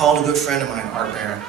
called a good friend of mine, Art Barron,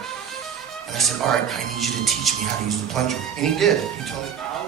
and I said, Art, I need you to teach me how to use the plunger. And he did. He told me, ow,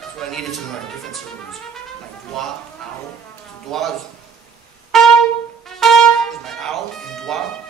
that's what I needed to learn, different syllables. Like doigt, ow. So doigt is my ow, and doigt.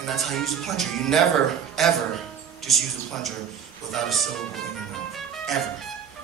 And that's how you use the plunger. You never, ever just use the plunger without a syllable in your mouth. Ever.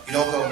You don't go.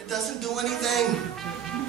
It doesn't do anything.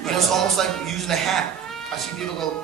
You know, it's almost like using a hat. I see people go.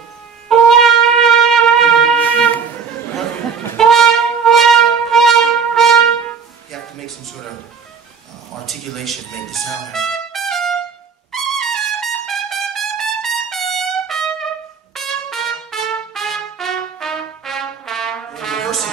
You have to make some sort of articulation to make the sound.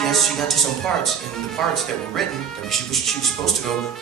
Yes, she got to some parts, and the parts that were written, that she was supposed to go,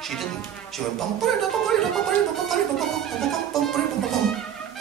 she didn't. She went, and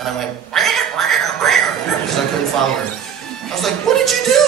I went, because I couldn't follow her. I was like, what did you do?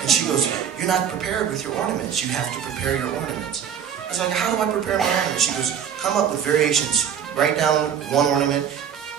And she goes, you're not prepared with your ornaments. You have to prepare your ornaments. I was like, how do I prepare my ornaments? She goes, come up with variations. Write down one ornament,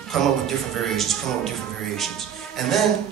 come up with different variations, come up with different variations. And then,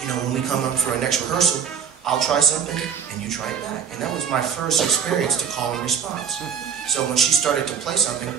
you know, when we come up for our next rehearsal, I'll try something and you try it back. And that was my first experience to call and response. So when she started to play something, I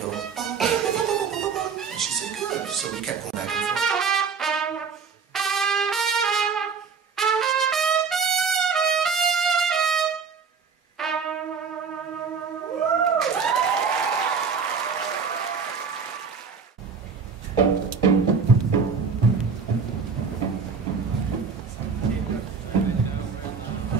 go, and she said, good. So we kept going back and forth.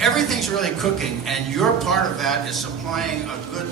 Everything's really cooking, and your part of that is supplying a good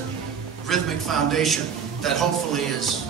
rhythmic foundation that hopefully is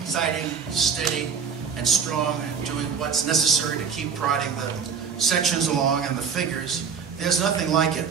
exciting, steady, and strong, and doing what's necessary to keep prodding the sections along and the figures. There's nothing like it,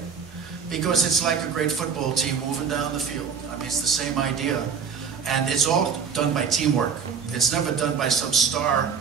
because it's like a great football team moving down the field. I mean, it's the same idea, and it's all done by teamwork. It's never done by some star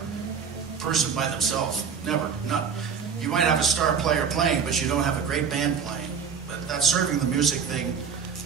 person by themselves. Never, not. You might have a star player playing, but you don't have a great band playing. But that serving the music thing,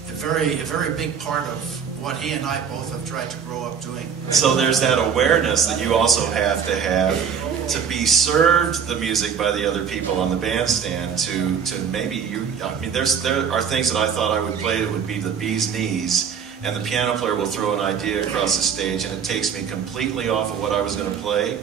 a very big part of what he and I both have tried to grow up doing. So there's that awareness that you also have to be served the music by the other people on the bandstand to maybe you, I mean, there are things that I thought I would play that would be the bee's knees, and the piano player will throw an idea across the stage and it takes me completely off of what I was going to play.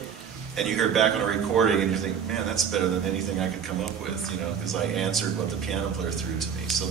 And you hear back on a recording and you think, man, that's better than anything I could come up with, you know, because I answered what the piano player threw to me. So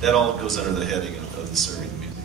that all goes under the heading of the serving the music.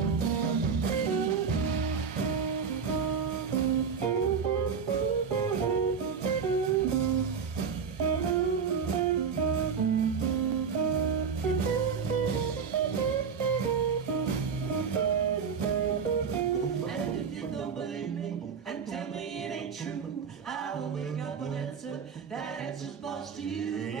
That answer's boss to you. I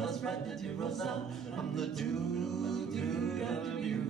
was right with you, Rosa. I'm the do of you.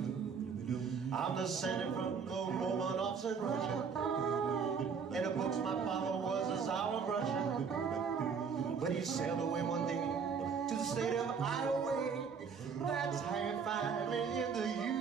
I'm the descendant from the Romanovs in Russia. In the books, my father was a Tsar of Russia. But he sailed away one day to the state of Iowa. That's how you finally into you.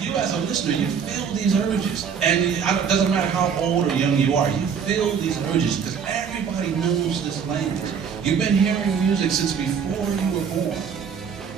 You as a listener, you feel these urges, and it doesn't matter how old or young you are, you feel these urges because everybody knows this language. You've been hearing music since before you were born.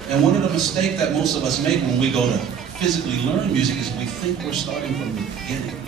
And one of the mistakes that most of us make when we go to physically learn music is we think we're starting from the beginning.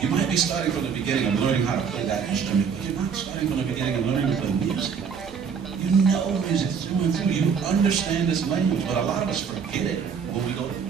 You might be starting from the beginning and learning how to play that instrument, but you're not starting from the beginning and learning to play music. You know music through and through. You understand this language, but a lot of us forget it when we go to play.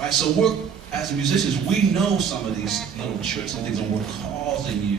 Right, so as musicians, we know some of these little tricks and things, and we're causing you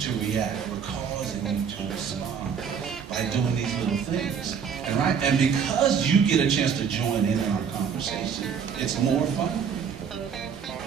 to react. We're causing you to respond by doing these little things. And because you get a chance to join in our conversation, it's more fun.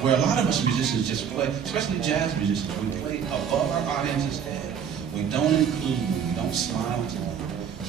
Where a lot of us musicians just play, especially jazz musicians, we play above our audience's head. We don't include them, we don't smile to them,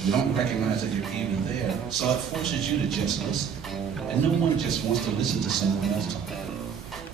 we don't recognize that you're even there. So it forces you to just listen. And no one just wants to listen to someone else talk.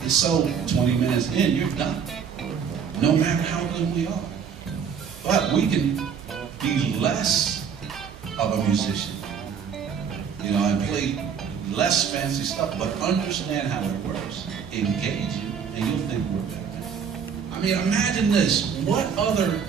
And so 20 minutes in, you're done. No matter how good we are. But we can be less of a musician, and play less fancy stuff, but understand how it works. Engage you, and you'll think we're better. I mean, imagine this. What other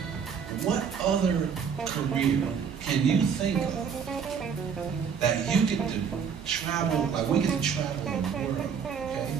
career can you think of that you get to travel, like we get to travel the world, okay?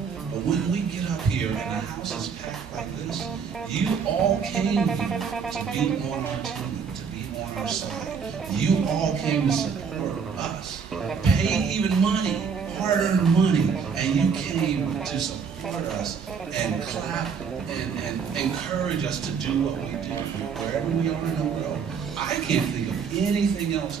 But when we get up here and the house is packed like this, you all came here to be on our team, to be on our side. You all came to support us, pay even money, hard-earned money, and you came to support us and clap and encourage us to do what we do wherever we are in the world. I can't think of anything else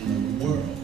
in the world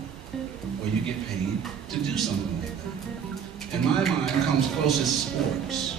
where you get paid to do something like that. In my mind, comes closest sports.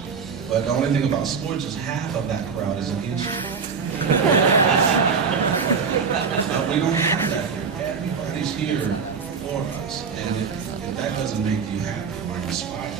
But the only thing about sports is half of that crowd is against you. But we don't have that here. Everybody's here for us. And if that doesn't make you happy or inspired,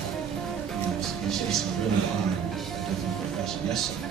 it's just really find a different profession. Yes, sir.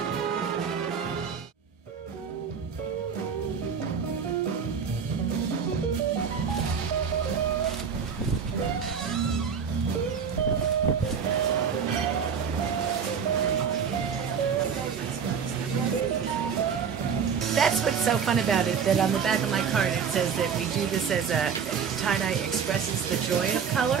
That's what's so fun about it, that on the back of my card it says that we do this as a tie-dye expresses the joy of color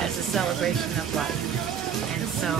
as a celebration of life. And so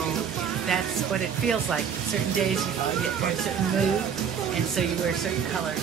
that's what it feels like. Certain days you're in a certain mood, and so you wear certain colors,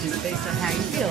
just based on how you feel.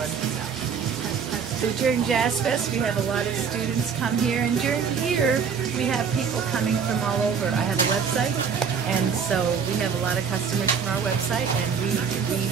So during Jazz Fest, we have a lot of students come here, and during here, we have people coming from all over. I have a website, and so we have a lot of customers from our website, and we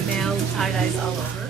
mail tie-dyes all over.